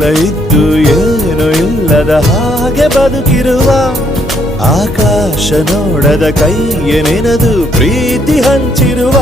ಎಲ್ಲ ಇದ್ದು ಏನು ಇಲ್ಲದ ಹಾಗೆ ಬದುಕಿರುವ ಆಕಾಶ ನೋಡದ ಕೈಯೇ ನೆನೆದು ಪ್ರೀತಿ ಹಂಚಿರುವ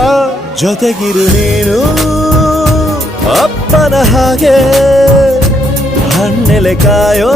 ಜೊತೆಗಿರು ನೀನು ಅಪ್ಪನ ಹಾಗೆ ಹಣ್ಣೆಲೆ ಕಾಯೋ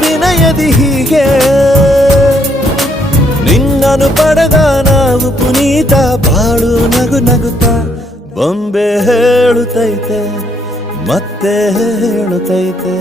ವಿನಯದಿ ಹೀಗೆ ನಿನ್ನನು ಪಡೆದ ನಾವು ಪುನೀತ ಬಾಳು ನಗು ನಗುತ್ತಾ ಬೊಂಬೆ ಹೇಳುತ್ತೈತೆ ಮತ್ತೆ ಹೇಳುತ್ತೈತೆ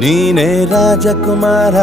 ನೀನೇ ರಾಜಕುಮಾರ.